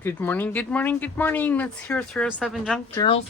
Good morning, good morning, good morning. Let's hear 307 Junk Journals.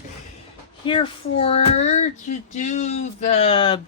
Here to do the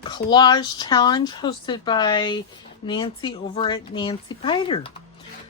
collage challenge hosted by Nancy over at NancyPyter.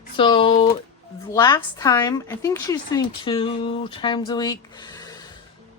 So last time, I think she's doing 2 times a week.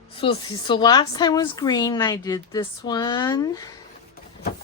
So let's see. So last time was green. I did this one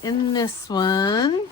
and this one.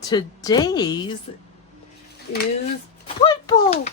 Today's is purple.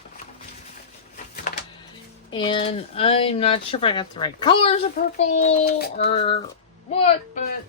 And I'm not sure if I got the right colors of purple or what, but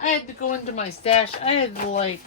I had to go into my stash. I had to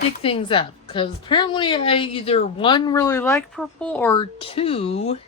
dig things up because apparently I either 1 really like purple or 2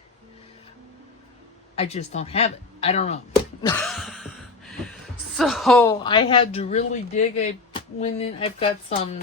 I just don't have it. I don't know. So I had to really dig. I went in. I've got some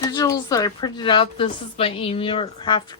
digitals that I printed out. This is by Amy or Crafty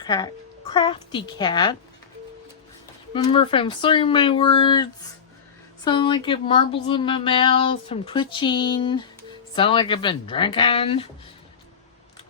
Cat. Remember, if I'm slurring my words, sound like I have marbles in my mouth, I'm twitching, sound like I've been drinking.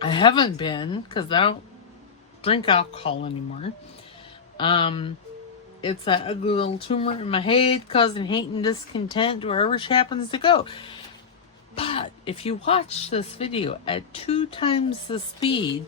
I haven't been, because I don't drink alcohol anymore. It's that ugly little tumor in my head causing hate and discontent wherever she happens to go. But if you watch this video at 2 times the speed,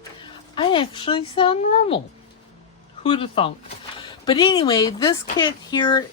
I actually sound normal. Who'd have thought? But anyway, this kit here,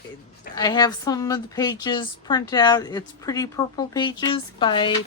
I have some of the pages printed out. It's Pretty Purple Pages by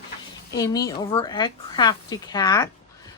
Amy over at Crafty Cat.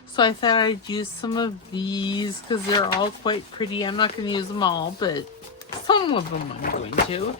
So I thought I'd use some of these because they're all quite pretty. I'm not going to use them all, but some of them I'm going to.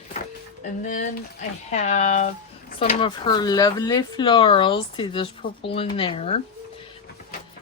And then I have some of her lovely florals. See, there's purple in there.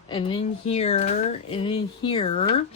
And in here, and in here.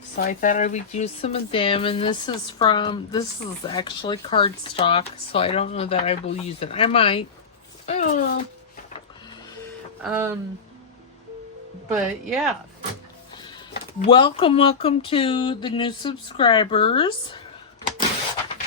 So I thought I would use some of them. And this is actually cardstock. So I don't know that I will use it. I might. I don't know. But yeah. Welcome to the new subscribers.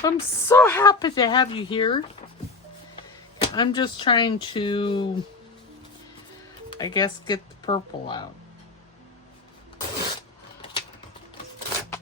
I'm so happy to have you here. I'm just trying to, I guess, get the purple out.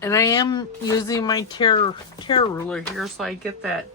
And I am using my tear ruler here so I get that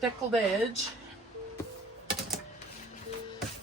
deckled edge.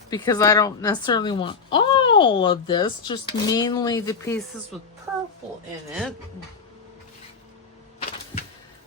Because I don't necessarily want all of this, just mainly the pieces with purple in it.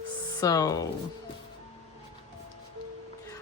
So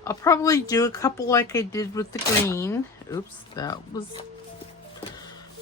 I'll probably do a couple like I did with the green. Oops, that was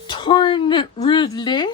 torn rudely.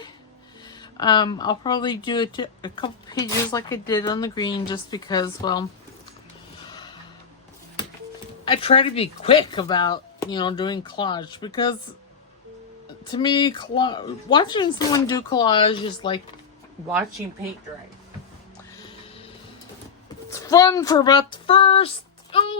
I'll probably do a couple pages like I did on the green just because, well, I try to be quick about, doing collage because to me, watching someone do collage is like watching paint dry. It's fun for about the first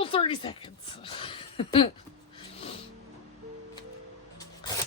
30 seconds.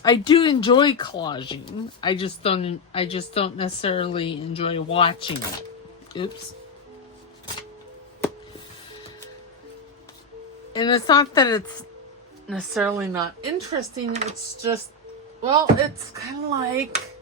I do enjoy collaging. I just don't necessarily enjoy watching it. Oops. And it's not that it's necessarily not interesting. It's just, well, it's kind of like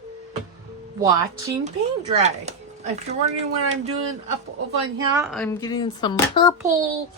watching paint dry. If you're wondering what I'm doing up over here, I'm getting some purple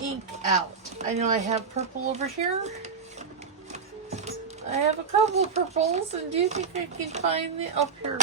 ink out. I know I have purple over here. I have a couple of purples, and do you think I can find the up here?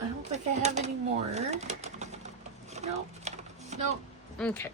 I don't think I have any more. Nope. Okay.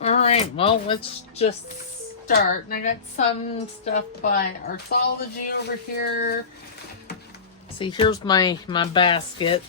Alright, well, let's just start. And I got some stuff by Artsology over here. See, here's my basket.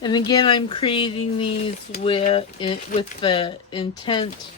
And again, I'm creating these with the intent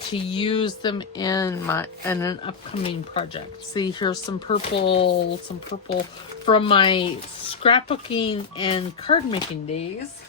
to use them in an upcoming project. See, here's some purple from my scrapbooking and card making days.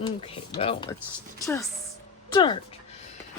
Okay, well, let's just start.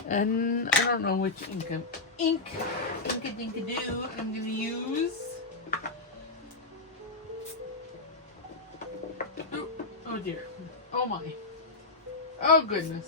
And I don't know which ink I'm gonna use. Oh dear. Oh my. Oh goodness.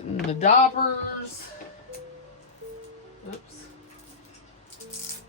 Getting the daubers. Oops.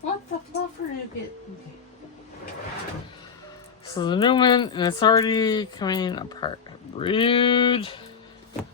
What the fluffer did you get? Okay. So the new one, and it's already coming apart. Rude. I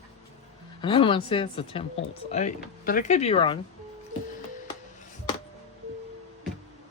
don't want to say it's a 10 holes, but I could be wrong.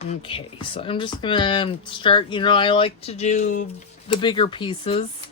Okay, so I'm just gonna start. You know, I like to do the bigger pieces,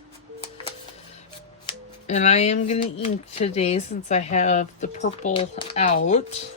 and I am gonna ink today since I have the purple out.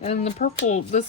And the purple, the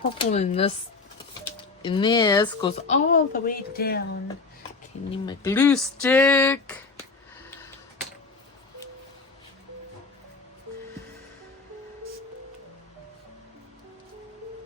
purple in this goes all the way down. Can you make a glue stick?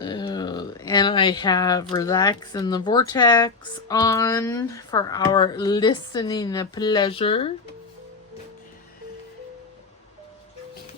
And I have Relax in the Vortex on for our listening pleasure.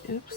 Oops.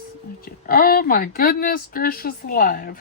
Oh my goodness gracious alive.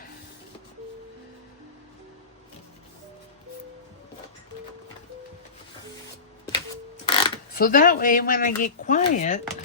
So that way when I get quiet,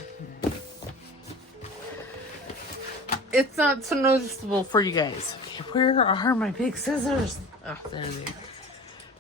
it's not so noticeable for you guys. Okay, where are my big scissors? Oh, there they are.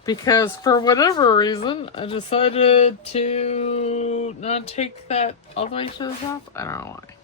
Because for whatever reason, I decided to not take that all the way to the top. I don't know why.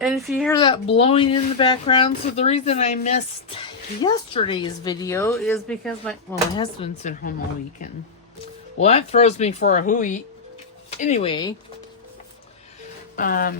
And if you hear that blowing in the background, so the reason I missed yesterday's video is because my husband's been home all weekend. Well, that throws me for a hooey. Anyway, but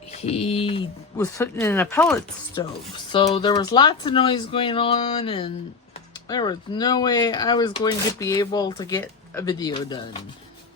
he was putting in a pellet stove, so there was lots of noise going on, and there was no way I was going to be able to get a video done.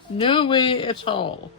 No way at all.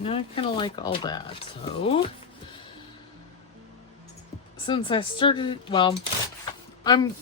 Now I kind of like all that. So, since I started, well, I'm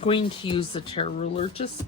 going to use the tear ruler just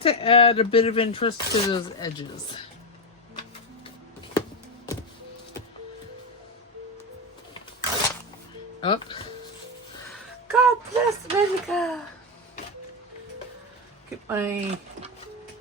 to add a bit of interest to those edges. Oh. God bless America. Get my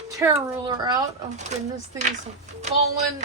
tear ruler out. Oh goodness, things have fallen.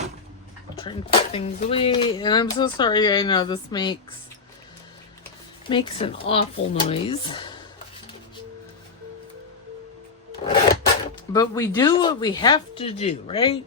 I'll try and put things away. And I'm so sorry, I know this makes an awful noise. But we do what we have to do, right?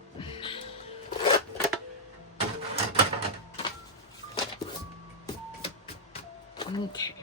Okay.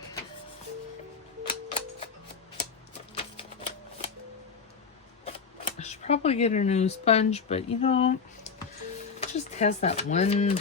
I should probably get a new sponge, but you know, it just has that one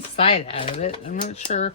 side out of it. I'm not sure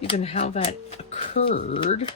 even how that occurred,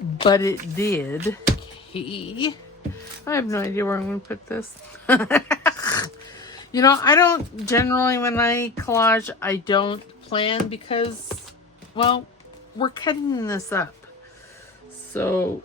but it did. Okay. I have no idea where I'm going to put this. You know, I don't generally, when I collage, I don't plan because, well, we're cutting this up. So,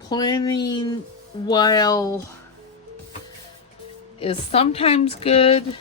planning while is sometimes good.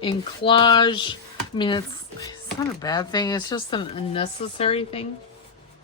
In collage, I mean, it's not a bad thing. It's just an unnecessary thing.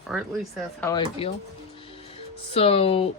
Or at least that's how I feel. So,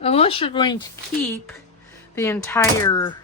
unless you're going to keep the entire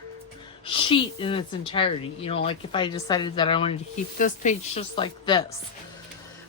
sheet in its entirety, you know, like if I decided that I wanted to keep this page just like this,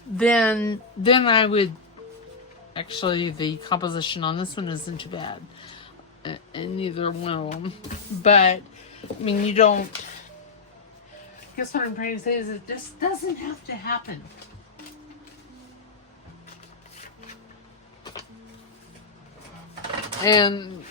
then I would, actually the composition on this one isn't too bad, and neither one of them, but I mean, you don't, I guess what I'm trying to say is it just doesn't have to happen. And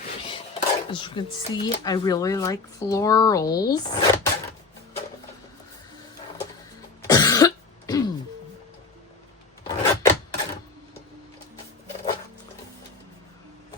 as you can see, I really like florals.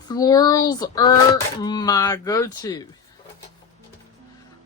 Florals are my go-to.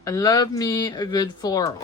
I love me a good floral.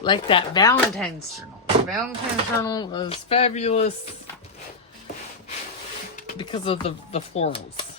Like that Valentine's journal. The Valentine's journal is fabulous. because of the florals.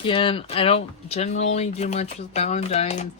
Again, I don't generally do much with Valentine's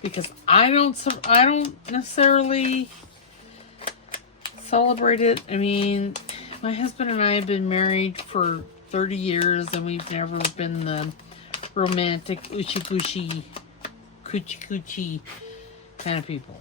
because I don't necessarily celebrate it. I mean, my husband and I have been married for 30 years and we've never been the romantic oochie coochie kind of people.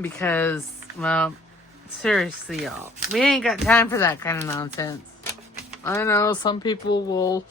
Because, well, seriously, y'all, we ain't got time for that kind of nonsense. I know some people will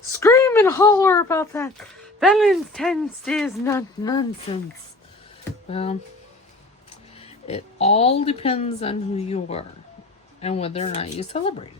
scream and holler about that. Valentine's Day is not nonsense. Well, it all depends on who you are and whether or not you celebrate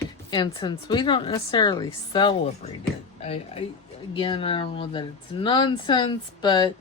it. And since we don't necessarily celebrate it, I don't know that it's nonsense, but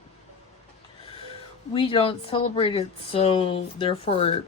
we don't celebrate it, so therefore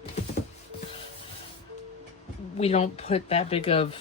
we don't put that big of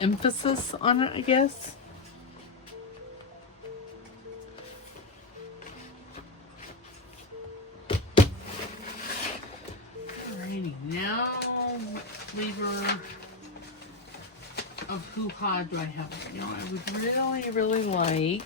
emphasis on it, I guess. Alrighty, now what flavor of hoo-ha do I have? You know, I would really like.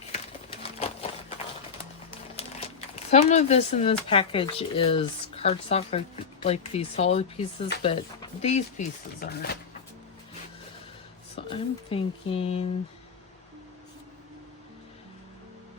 Some of this in this package is cardstock, like these solid pieces, but these pieces aren't. So I'm thinking,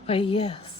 but yes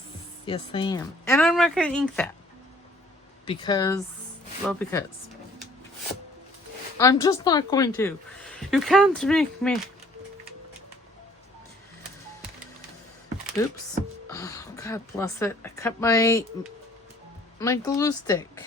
I am. And I'm not going to ink that. Because I'm just not going to. You can't make me. Oops. Oh, God bless it. I cut my glue stick.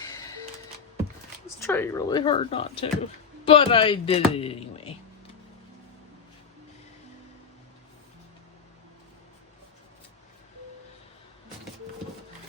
I was trying really hard not to. But I did it anyway.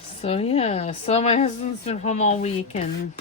So yeah, so my husband's been home all week and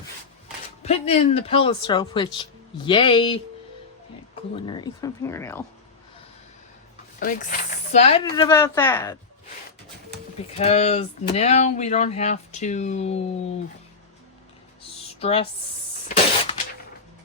putting in the pellet stove, which, yay! Glue underneath my fingernail. I'm excited about that because now we don't have to stress,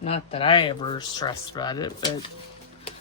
not that I ever stressed about it, but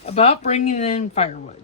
about bringing in firewood.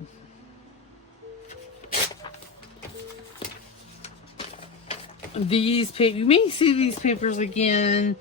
You may see these papers again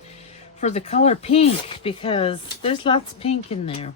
for the color pink because there's lots of pink in there.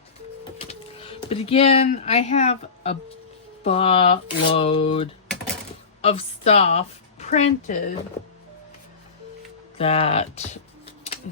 But again, I have a buttload of stuff printed that,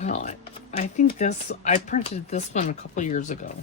well, I think I printed this one a couple years ago.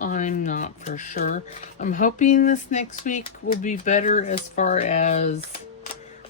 I'm not for sure. I'm hoping this next week will be better as far as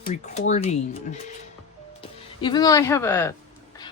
recording. Even though I have a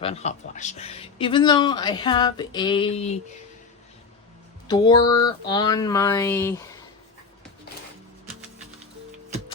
hot flash. Even though I have a door on my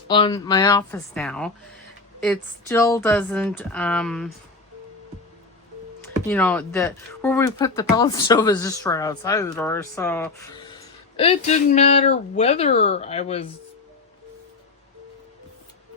office now, it still doesn't, where we put the pellet stove is just right outside the door, so it didn't matter whether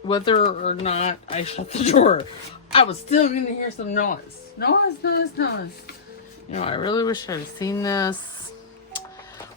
or not I shut the door. I was still going to hear some noise. Noise. You know, I really wish I had seen this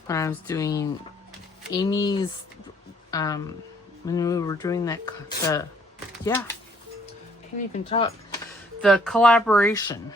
when I was doing Amy's, when we were doing that, can't even talk, the collaboration.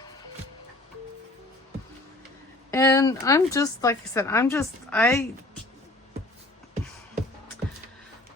And I'm just, like I said, I'm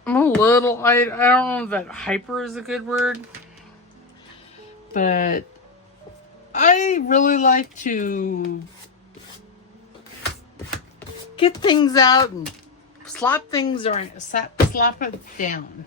a little, I don't know if that hyper is a good word, but I really like to get things out and slap things or slap it down.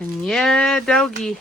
And yeah, doggy,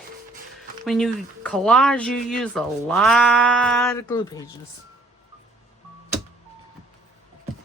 when you collage, you use a lot of glue pages. I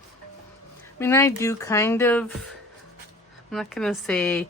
mean, I do kind of, I'm not going to say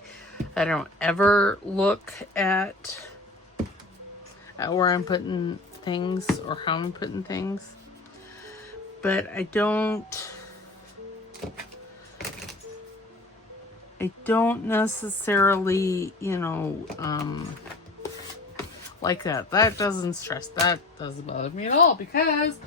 I don't ever look at where I'm putting things or how I'm putting things. But I don't I don't necessarily, you know, like that. That doesn't stress. That doesn't bother me at all because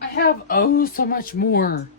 I have, oh, so much more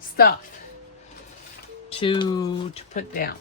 stuff to put down.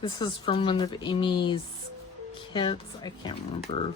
This is from one of Amy's kits. I can't remember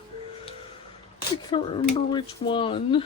which one.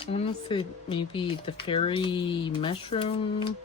I want to say maybe the fairy mushroom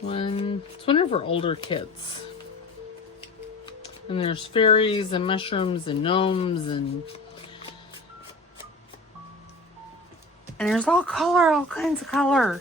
one. It's one of her older kits. And there's fairies and mushrooms and gnomes and there's all kinds of color.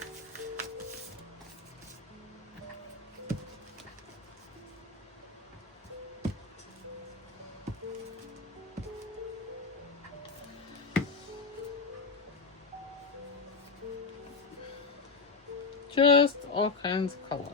Just all kinds of color.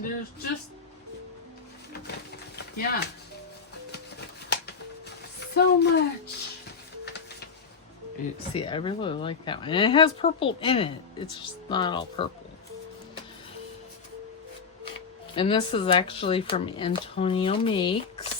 There's just, yeah, so much. See, I really like that one. And it has purple in it. It's just not all purple. And this is actually from Antonio Makes.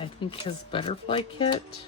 I think his butterfly kit.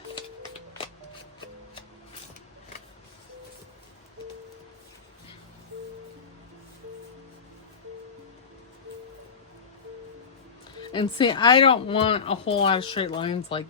And see, I don't want a whole lot of straight lines like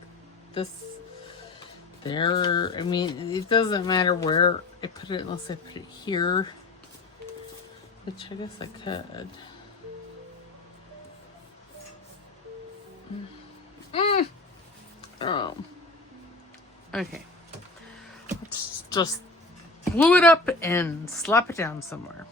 this there. I mean, it doesn't matter where I put it unless I put it here. Which I guess I could. Oh. Okay. Let's just glue it up and slap it down somewhere.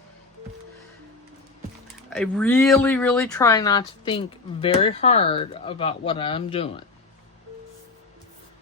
I really, really try not to think very hard about what I'm doing.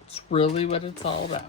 It's really what it's all about.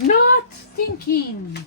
Not thinking.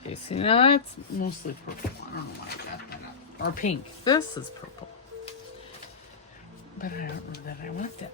Okay, see, now that's mostly purple. I don't know why I got that up. Or pink. This is purple. But I don't know that I want that.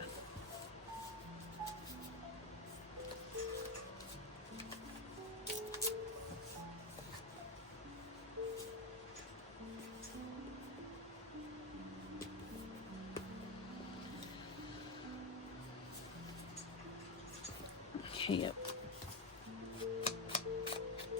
Okay, yep.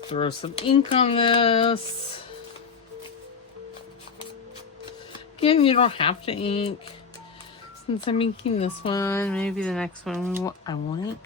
Throw some ink on this. Again, you don't have to ink. Since I'm inking this one, maybe the next one I will ink.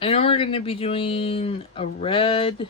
I know we're going to be doing a red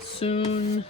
soon.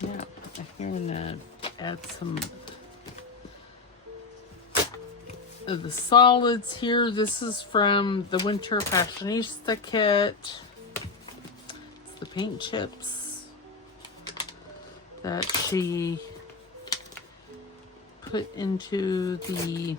Yeah, I think I'm going to add some of the solids here. This is from the Winter Fashionista kit. It's the paint chips that she put into the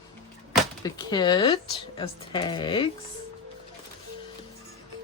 kit as tags.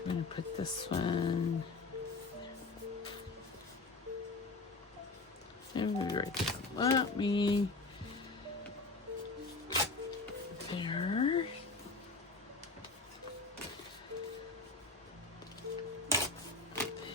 I'm going to put this one. Maybe right there. Let me. There.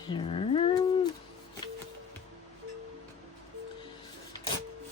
There.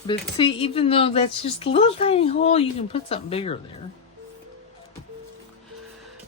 But see, even though that's just a little tiny hole, you can put something bigger there.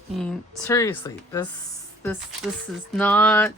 I mean, seriously, this is not.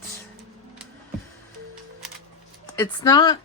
It's not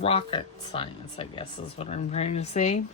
rocket science, I guess, is what I'm trying to say.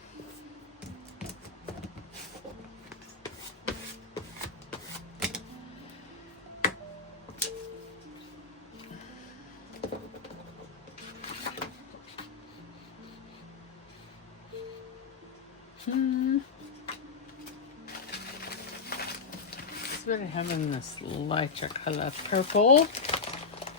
It's better having this lighter color purple.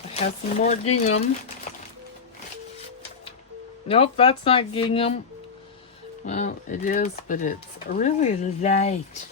It has some more gingham. Nope, that's not gingham. Well, it is, but it's really light.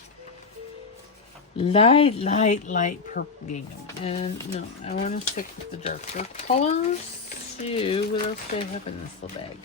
Light purple gingham. And no, I want to stick with the darker colors too. What else do I have in this little bag?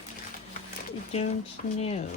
I don't know.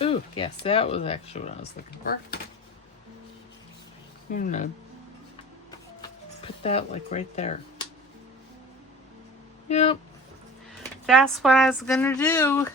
Ooh, yes, that was actually what I was looking for. I'm gonna put that like right there. Yep. That's what I was gonna do.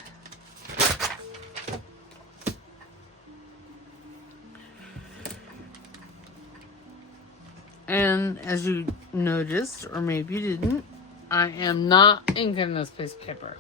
And as you noticed, or maybe you didn't, I am not inking this piece of paper.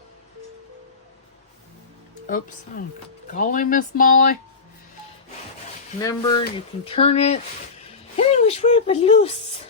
Oops, I'm calling Miss Molly. Remember, you can turn it any which way but loose.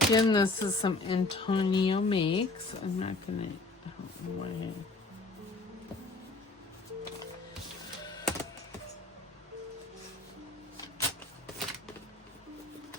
Again, this is some Antonio Makes. I'm not gonna, I don't know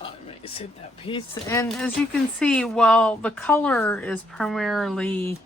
why. I might save that piece. And as you can see, while the color is primarily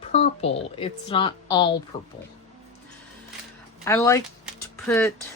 purple, it's not all purple. I like to put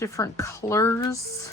different colors.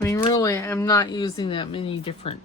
I mean, really, I'm not using that many different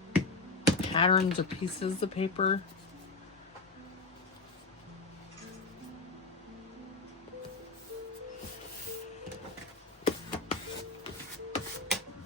patterns or pieces of paper.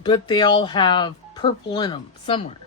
But they all have purple in them somewhere.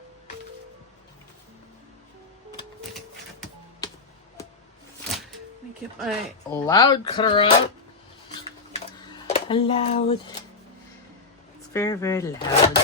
Let me get my loud cutter out. Loud. Very, very loud.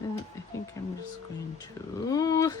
And I think I'm just going to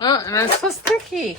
oh, and it's so sticky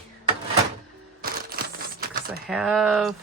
because I have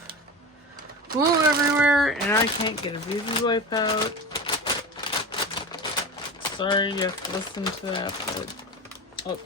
glue everywhere and I can't get a beauty wipe out. Sorry you have to listen to that, but oh,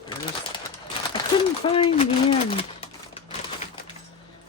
I couldn't find the end.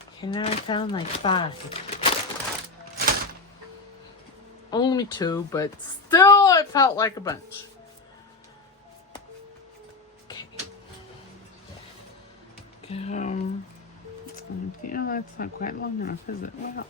Okay, now I found like 5. Only 2, but still it felt like a bunch. Okay. Yeah, that's not quite long enough, is it? Wow.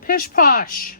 Pish posh.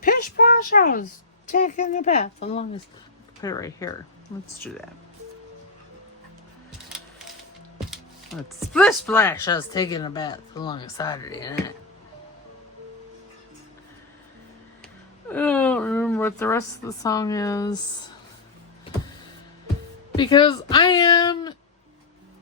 Pish posh, I was taking a bath the longest. Put it right here. Let's do that. Let's splish splash. I was taking a bath the longest Saturday night. I don't remember what the rest of the song is because I am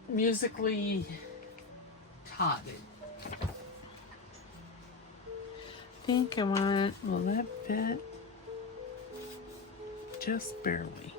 musically taught. I think I want. Will that fit? Just barely.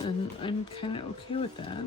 And I'm kind of okay with that.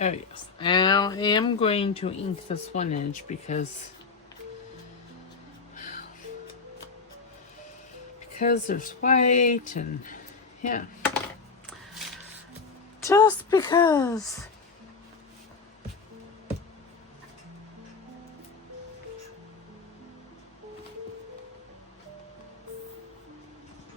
Oh yes. Now I am going to ink this 1 inch because there's white and yeah. Just because.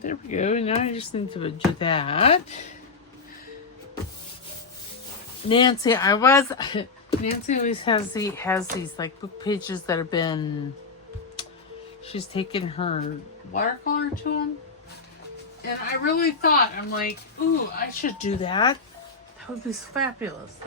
There we go. Now I just need to do that. Nancy always has these like book pages that have been. She's taken her watercolor to them. And I really thought, I'm like, ooh, I should do that. That would be so fabulous.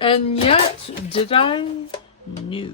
And yet, did I? No.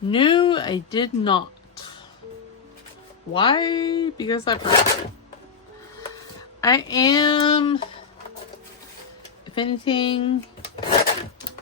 No, I did not. Why? Because I forgot. I am, if anything,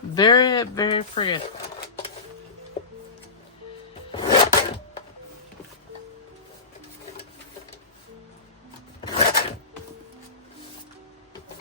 very, very forgetful.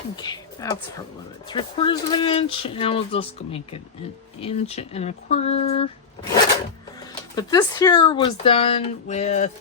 Okay, that's probably 3/4 of an inch, and we'll just go make it 1.25 inches. But this here was done with,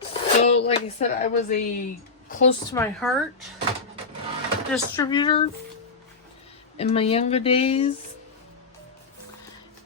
so like I said, I was a close to my heart distributor in my younger days,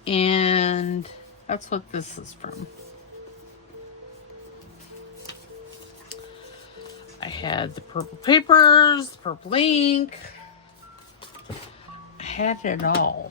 and that's what this is from. I had the purple papers, the purple ink. I had it all.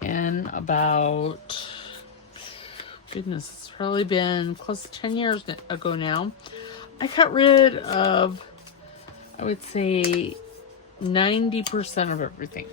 And about, goodness, it's probably been close to 10 years ago now, I got rid of, I would say, 90% of everything.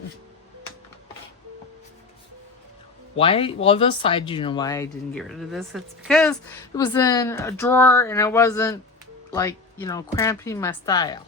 Why? Well, this side, you know why I didn't get rid of this. It's because it was in a drawer and it wasn't, like, you know, cramping my style.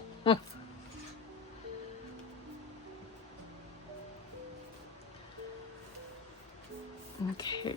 Okay.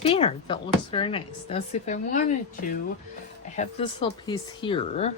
There, that looks very nice. Now, see, if I wanted to, I have this little piece here.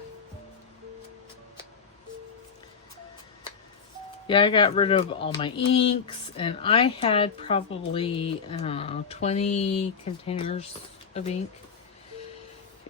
Yeah, I got rid of all my inks, and I had probably, I don't know, 20 containers of ink.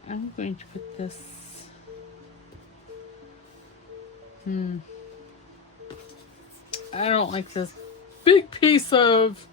I'm going to put this, I don't like this big piece of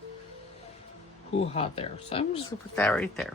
hoo-ha there, so I'm just going to put that right there.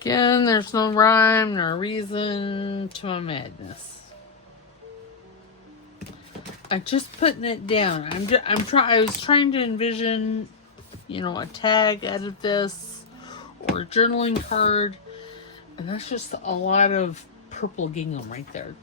Again, there's no rhyme nor reason to my madness. I'm just putting it down. I was trying to envision, you know, a tag out of this or a journaling card, and that's just a lot of purple gingham right there.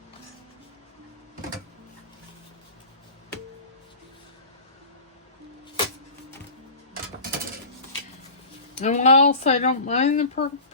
And whilst I don't mind the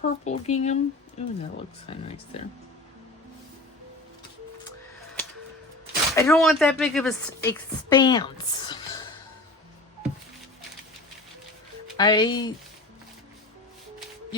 purple gingham, ooh, that looks kind of nice there. I don't want that big of an expanse. You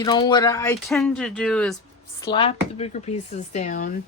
know, what I tend to do is slap the bigger pieces down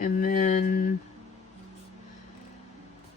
and then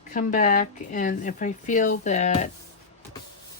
come back, and if I feel that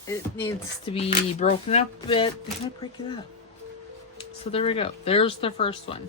it needs to be broken up a bit, then I break it up. So there we go. There's the first one.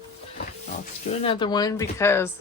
Now let's do another one because,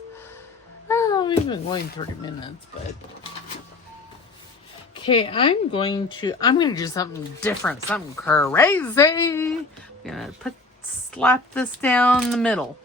oh, we've been going 30 minutes, but okay, I'm going to do something different, something crazy. I'm gonna slap this down the middle.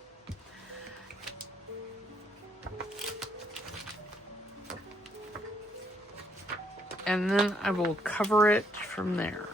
And then I will cover it from there.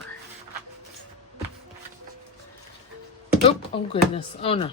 Oh goodness. Oh no.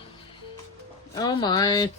Oh my.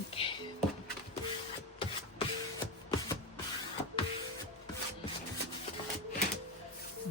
Okay.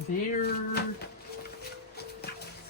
There.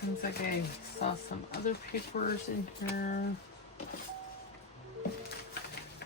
Seems like I saw some other papers in here.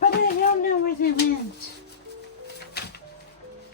But I don't know where they went.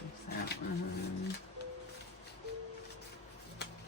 There's that one.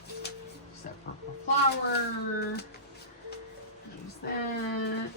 There's that purple flower. There's that.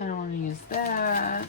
I don't want to use that.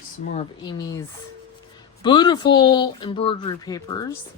Some more of Amy's beautiful embroidery papers.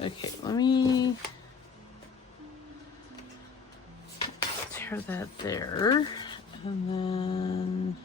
Okay, let me tear that there. And then,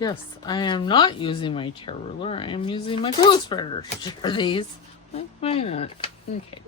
yes, I am not using my tear ruler. I am using my glue spreader to tear these. Why not? Okay.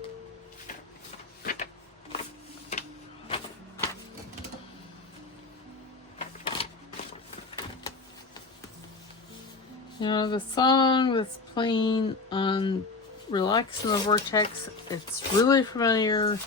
You know, the song that's playing on Relax in the Vortex, it's really familiar,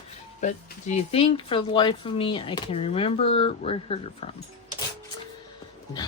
but do you think for the life of me I can remember where I heard it from? No.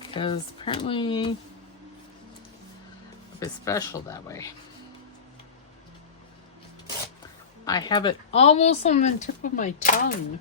Because apparently it's special that way. I have it almost on the tip of my tongue.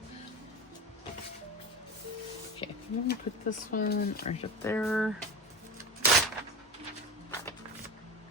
Okay, I'm going to put this one right up there.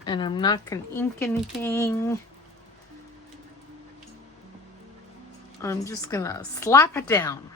And I'm not going to ink anything. I'm just going to slap it down.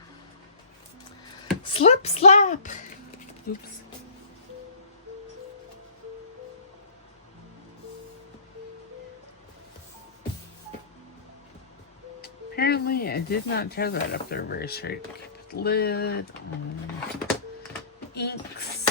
Slip, slap. Oops. Apparently, I did not tear that up there very straight. Okay, put the lid on. Inks.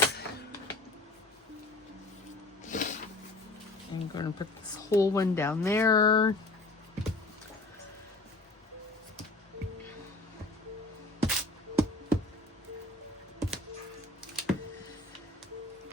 I'm going to put this whole one down there.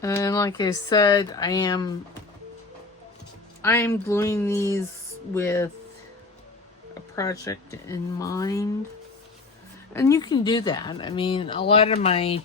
And like I said, I am gluing these with a project in mind. And you can do that. I mean, a lot of I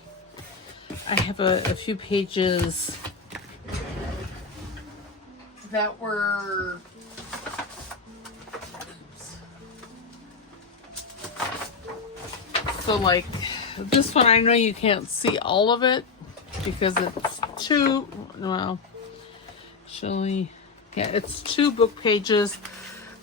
have a few pages that were, so like this one, I know you can't see all of it because it's two, well, actually, yeah, it's 2 book pages,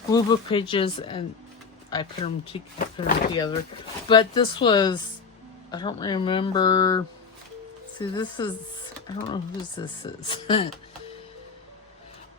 blue book pages, and I put them together. But this was, I don't remember. See, this is, I don't know whose this is.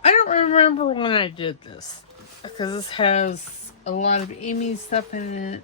I don't remember when I did this, because this has a lot of Amy's stuff in it.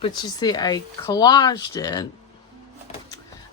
But you see, I collaged it,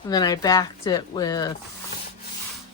and then I backed it with,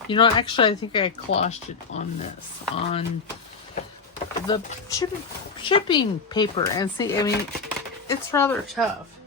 you know, actually I think I collaged it on this, on the shipping paper. And see, I mean, it's rather tough.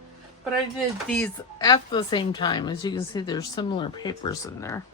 But I did these at the same time. As you can see, there's similar papers in there.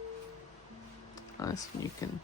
This one you can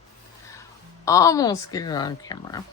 almost get it on camera.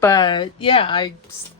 But yeah,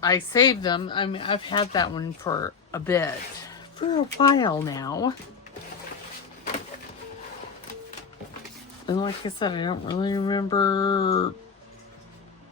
I saved them. I mean, I've had that one for a bit, for a while now. And like I said, I don't really remember.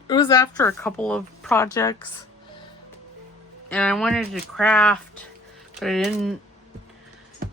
It was after a couple of projects, and I wanted to craft, but I didn't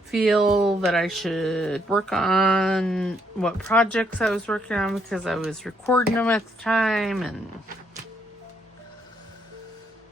feel that I should work on what projects I was working on because I was recording them at the time. And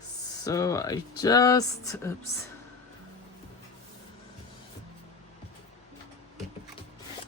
so I just, oops.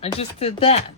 I just did that.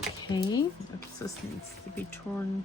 Okay, oops, this needs to be torn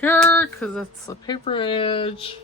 here because that's the paper edge.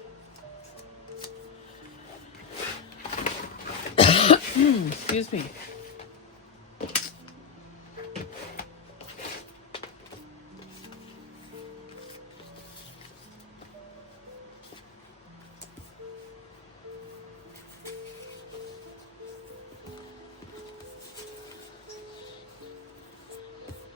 Excuse me.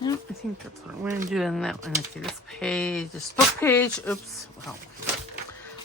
Yep, I think that's what I'm going to do in that one. Okay, this page, this book page. Oops. Well,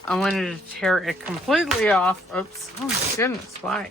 I wanted to tear it completely off. Oops. Oh my goodness, why?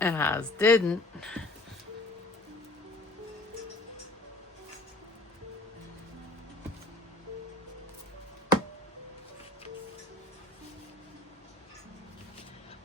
And I didn't.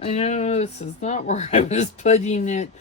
I know this is not where I was putting it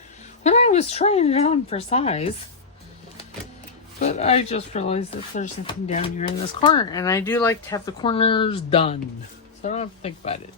when I was trying it on for size. But I just realized that there's something down here in this corner. And I do like to have the corners done, so I don't have to think about it.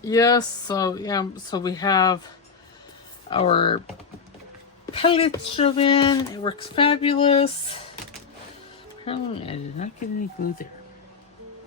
Yes, so yeah, so we have our pellet stove in. It works fabulous. Apparently I did not get any glue there.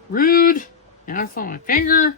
Rude. Now it's on my finger.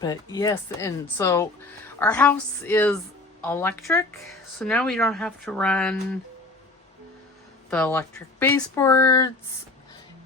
But yes, and so our house is electric, so now we don't have to run the electric baseboards.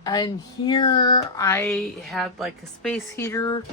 And here I had like a space heater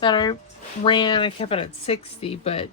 that I ran. I kept it at 60, but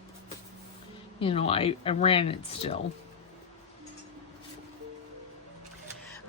you know, I ran it still.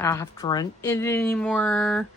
I don't have to run it anymore.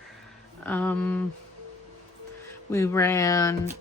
We ran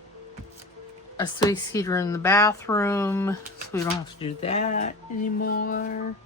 a space heater in the bathroom, so we don't have to do that anymore.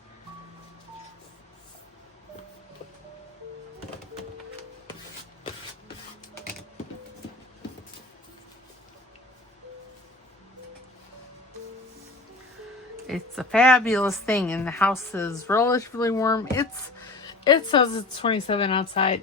It's a fabulous thing, and the house is relatively warm. It says it's 27 outside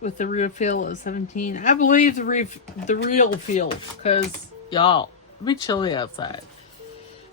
with the real feel of 17. I believe the real feel, because y'all, it'll be chilly outside.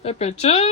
It'll be chilly.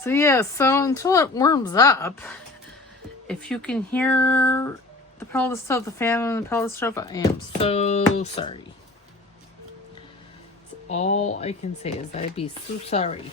So yeah, so until it warms up, if you can hear the pellet stove, the fan on the pellet stove, I am so sorry. That's all I can say is I'd be so sorry.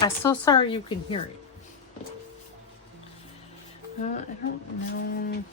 I'm so sorry you can hear it. I don't know.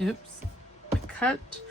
Oops. I cut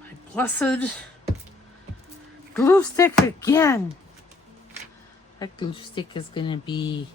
my blessed glue stick again. That glue stick is going to be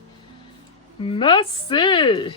messy.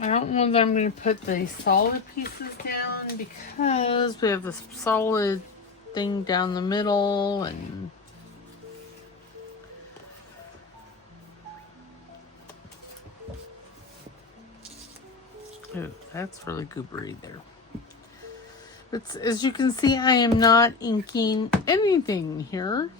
I don't know that I'm going to put the solid pieces down because we have this solid thing down the middle, and oh, that's really goobery there. But as you can see, I am not inking anything here.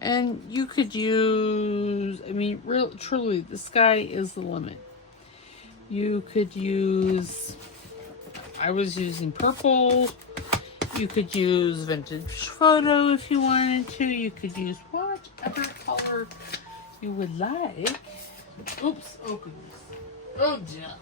And you could use, I mean, truly, the sky is the limit. You could use, I was using purple. You could use vintage photo if you wanted to. You could use whatever color you would like. Oops, oh goodness. Oh dear.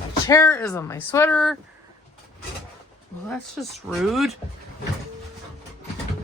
My chair is on my sweater. Well, that's just rude.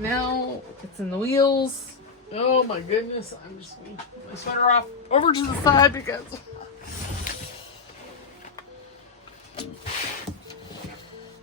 Now it's in the wheels. Oh my goodness. I'm just going to put my sweater off over to the side because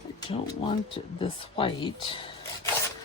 I don't want this white.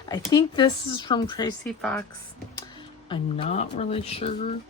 I think this is from Tracie Fox. I'm not really sure.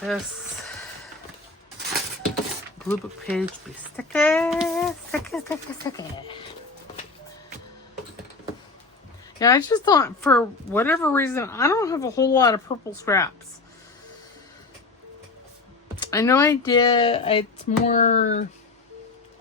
This blue book page be sticky. Yeah, I just thought for whatever reason, I don't have a whole lot of purple scraps. I know I did. It's more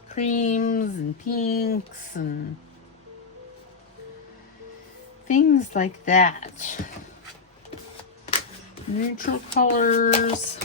creams and pinks and things like that. Neutral colors.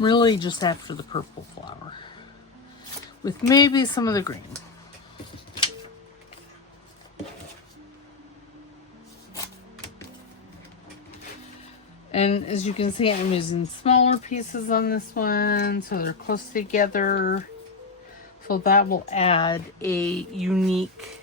Really just after the purple flower. With maybe some of the green. And as you can see, I'm using smaller pieces on this one, so they're close together. So that will add a unique,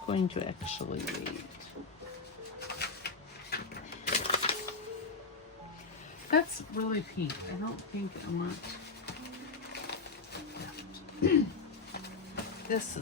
I'm going to actually wait. That's really pink. I don't think I want that. This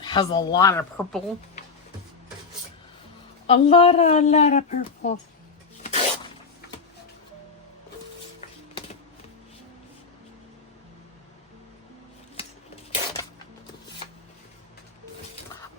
has a lot of purple. A lot of purple.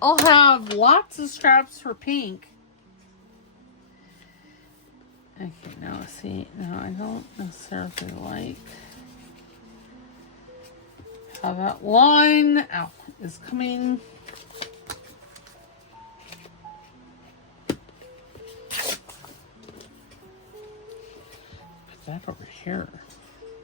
I'll have lots of scraps for pink. Okay, now see, now I don't necessarily like how that line out is coming. Put that over here.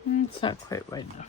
It's not quite wide enough.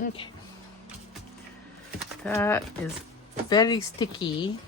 Okay. That is very sticky.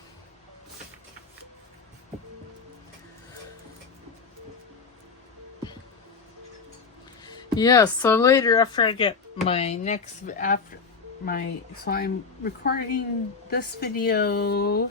Yeah, so later after I get my next, so I'm recording this video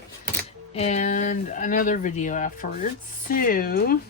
and another video afterwards, so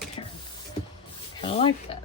kind of like that.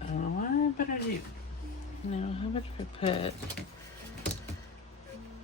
I don't know what I better do. Now, how about if I put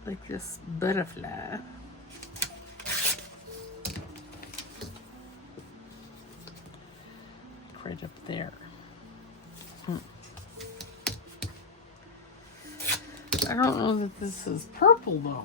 like this butterfly? Right up there. I don't know that this is purple though.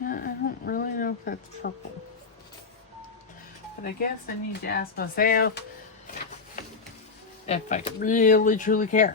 Yeah, I don't really know if that's purple. But I guess I need to ask myself if I really truly care.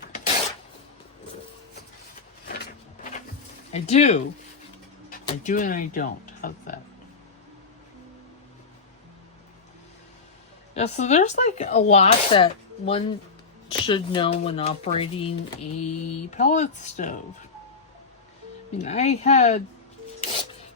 I do and I don't. How's that? Yeah, so there's like a lot that one should know when operating a pellet stove. I mean, I had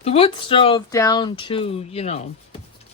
the wood stove down to, you know,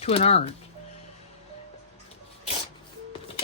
to an art.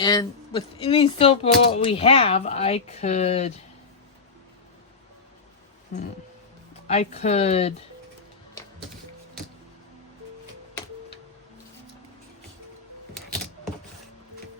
And with any stove what we have, I could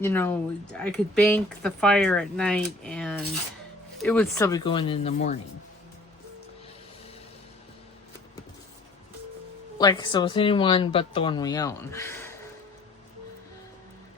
you know, I could bank the fire at night and it would still be going in the morning. Like, so with anyone but the one we own.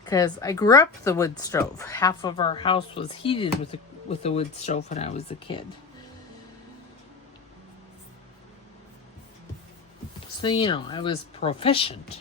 Because I grew up with a wood stove. Half of our house was heated with a wood stove when I was a kid. So, you know, I was proficient.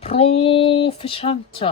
Proficient.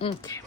Okay.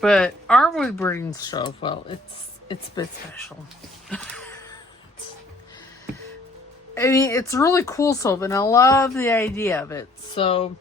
But our wood burning stove, well, it's a bit special. I mean, it's a really cool stove, and I love the idea of it. So,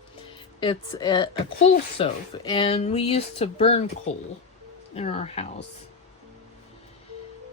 it's a coal stove, and we used to burn coal in our house.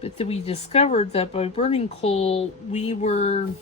But then we discovered that by burning coal, we were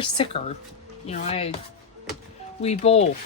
sicker. You know,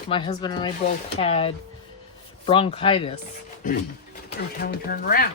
my husband and I both had bronchitis every time we turned around.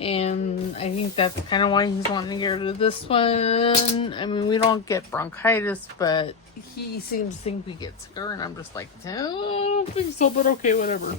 And I think that's kind of why he's wanting to get rid of this one. I mean, we don't get bronchitis, but he seems to think we get sicker, and I'm just like, I don't think so, but okay, whatever.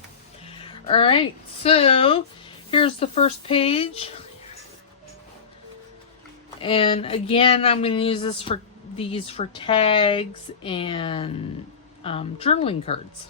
Alright, so here's the first page. And again, I'm going to use these for tags and journaling cards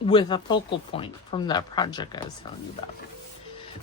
with a focal point from that project I was telling you about.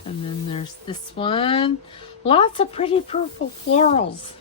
And then there's this one. Lots of pretty purple florals.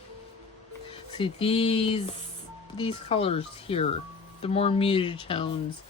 See, these colors here, the more muted tones,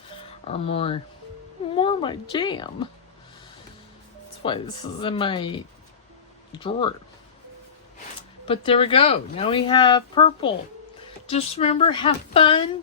are more my jam. why this is in my drawer. But there we go. Now we have purple. Just remember, have fun.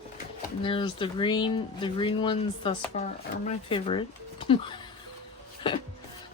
And there's the green. The green ones thus far are my favorite.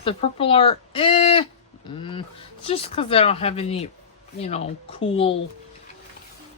The purple are It's just because I don't have any, you know, cool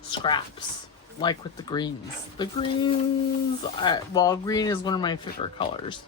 scraps like with the greens. The greens, well, green is one of my favorite colors.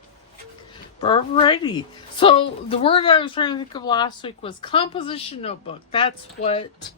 Alrighty. So the word I was trying to think of last week was composition notebook. That's what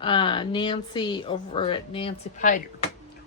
Nancy over at NancyPyter,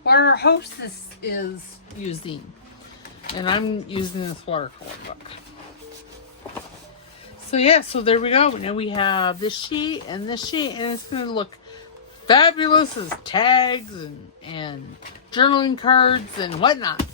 what our hostess is using. And I'm using this watercolor book. So yeah, so there we go. Now we have this sheet, and it's going to look fabulous as tags and journaling cards and whatnot.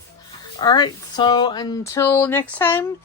Alright, so until next time,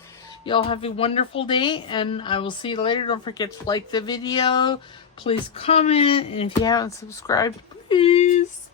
y'all have a wonderful day, and I will see you later. Don't forget to like the video. Please comment, and if you haven't subscribed, please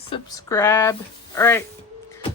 subscribe. Alright,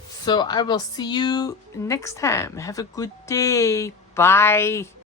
so I will see you next time. Have a good day. Bye.